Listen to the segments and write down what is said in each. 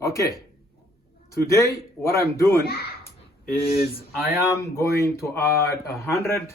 Okay, today what I'm doing is I am going to add 100-watt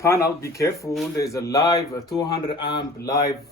panel. Be careful, there's a 200 amp live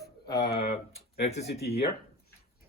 electricity here.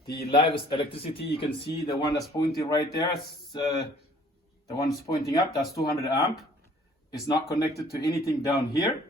The live electricity, you can see the one that's pointing right there, the one that's pointing up, that's 200 amp. It's not connected to anything down here.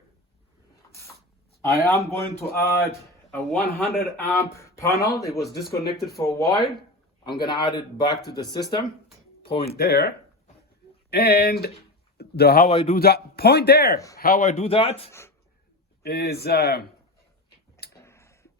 I am going to add a 100 amp panel. It was disconnected for a while. I'm gonna add it back to the system. Point there. And how I do that, point there. How I do that is,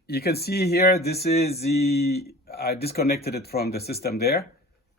you can see here, this is I disconnected it from the system there,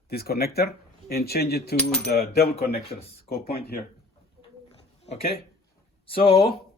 this connector, and change it to the double connectors. Go point here. Okay, so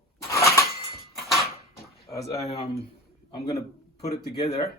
as I'm gonna put it together.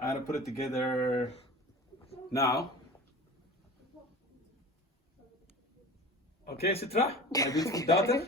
I'm gonna put it together now. Okay, Citra, my beautiful daughter.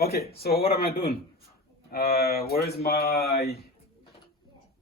Okay, so what am I doing? Where is my?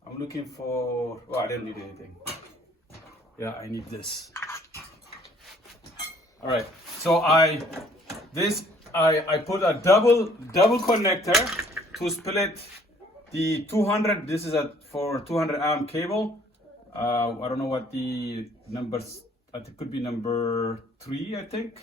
I'm looking for. Oh, I didn't need anything. Yeah, I need this. All right, so I put a double connector to split the 200. This is for 200 amp cable. I don't know what the numbers. I think it could be number 3. I think.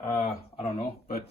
I don't know, but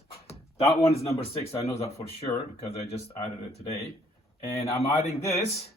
that one is number 6. I know that for sure because I just added it today. And I'm adding this.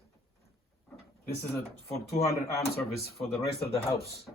This is for 200 amp service for the rest of the house.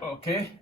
Okay.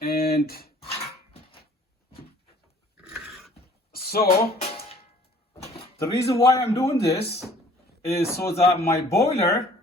And so the reason why I'm doing this is so that my boiler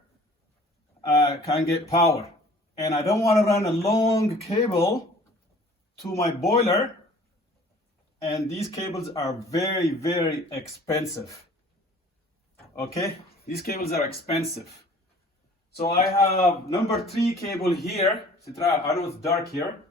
can get power. And I don't want to run a long cable to my boiler. And these cables are very, very expensive. Okay, these cables are expensive. So I have number 3 cable here. Citra, I know it's dark here.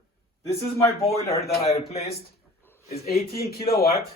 This is my boiler that I replaced. It's 18 kilowatt.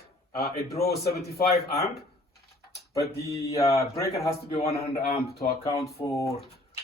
It draws 75 amp. But the breaker has to be 100 amp to account for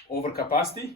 overcapacity.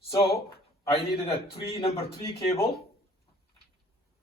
So I needed a number 3 cable.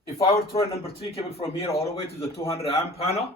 If I were to run number 3 cable from here all the way to the 200 amp panel,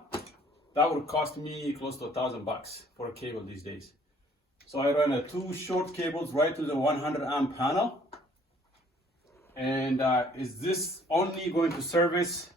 that would cost me close to $1,000 for a cable these days. So I run 2 short cables right to the 100 amp panel. And is this only going to service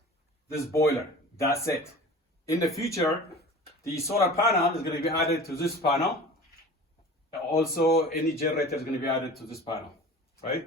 this boiler? That's it. In the future, the solar panel is going to be added to this panel. Also, any generator is going to be added to this panel, right?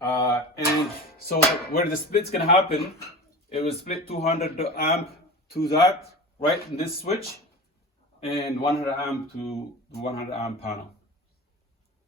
And so where the split's going to happen, it will split 200 amp to that, right, in this switch, and 100 amp to the 100 amp panel.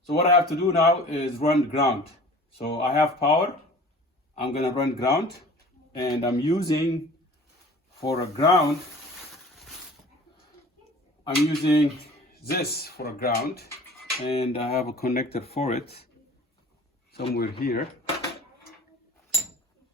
So what I have to do now is run ground. So I have power. I'm going to run ground, and I'm using for a ground, I'm using this for a ground, and I have a connector for it somewhere here.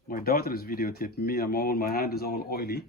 My daughter is videotaping me. My hand is all oily,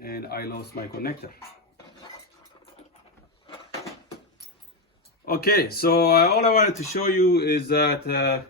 and I lost my connector. Okay, so all I wanted to show you is that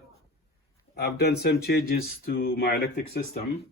I've done some changes to my electric system,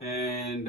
and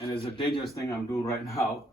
it's a dangerous thing I'm doing right now.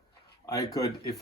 I could, if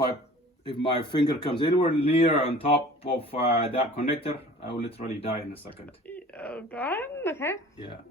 my finger comes anywhere near on top of that connector, I will literally die in a second. Oh God. Okay. Yeah.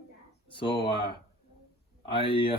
So my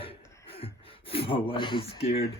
wife is scared.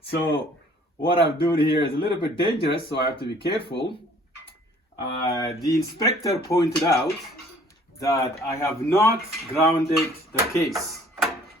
So what I'm doing here is a little bit dangerous, so I have to be careful. The inspector pointed out that I have not grounded the case.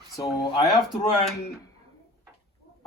So I have to run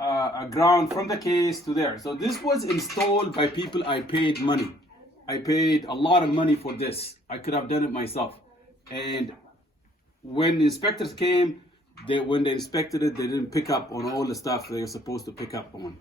a ground from the case to there. So this was installed by people I paid money. I paid a lot of money for this. I could have done it myself. And when the inspectors came, when they inspected it, they didn't pick up on all the stuff they were supposed to pick up on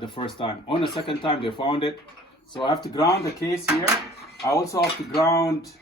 the first time. On the second time, they found it. So I have to ground the case here. I also have to ground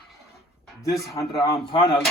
this 100 amp panel.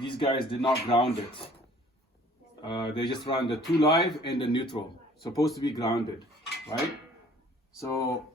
These guys did not ground it. They just run the 2 live and the neutral. Supposed to be grounded, right? So,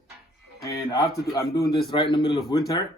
and I'm doing this right in the middle of winter.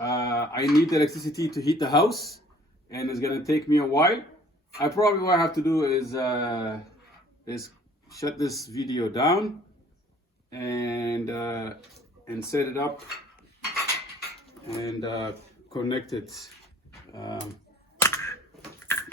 I need the electricity to heat the house, and it's gonna take me a while. What I have to do is shut this video down and set it up and connect it.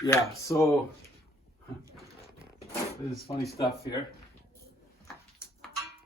Yeah, so this is funny stuff here.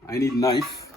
I need a knife.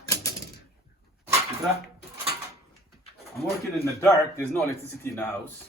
I'm working in the dark, there's no electricity in the house.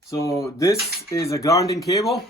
So this is a grounding cable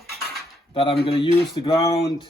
that I'm gonna use to ground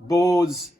Bose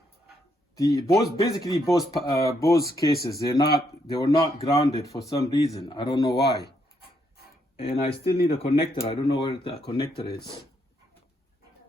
cases. They were not grounded for some reason. I don't know why. And I still need a connector. I don't know where that connector is.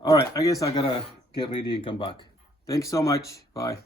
All right, I guess I gotta get ready and come back. Thanks so much. Bye.